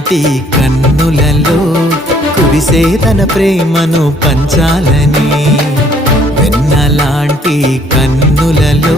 లాంటి కన్నులలో కురిసే తన ప్రేమను పంచాలని, వెన్న లాంటి కన్నులలో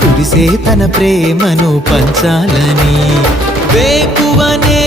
కురిసే తన ప్రేమను పంచాలని, వేకువనే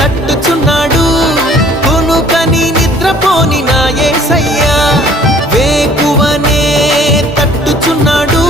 తట్టుచున్నాడు కొనుకని నిద్రపోని నా యేసయ్యా, వేకువనే తట్టుచున్నాడు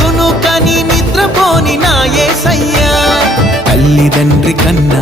కొనుకని నిద్రపోని నా యేసయ్యా. తల్లిదండ్రి కన్నా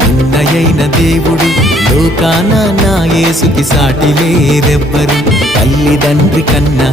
నిన్నయైన దేవుడు లోకాన నా యేసుకి సాటి లేరెవ్వరు, తల్లిదండ్రి కన్నా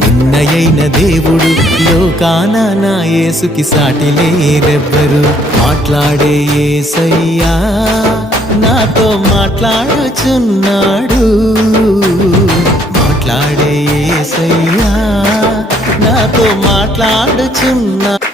నిన్నయైన దేవుడు లోకాన నా యేసుకి సాటి లేరెవ్వరు. మాట్లాడే యేసయ్యా నాతో మాట్లాడుచున్నాడు, మాట్లాడే యేసయ్యా నాతో మాట్లాడుచున్నాడు.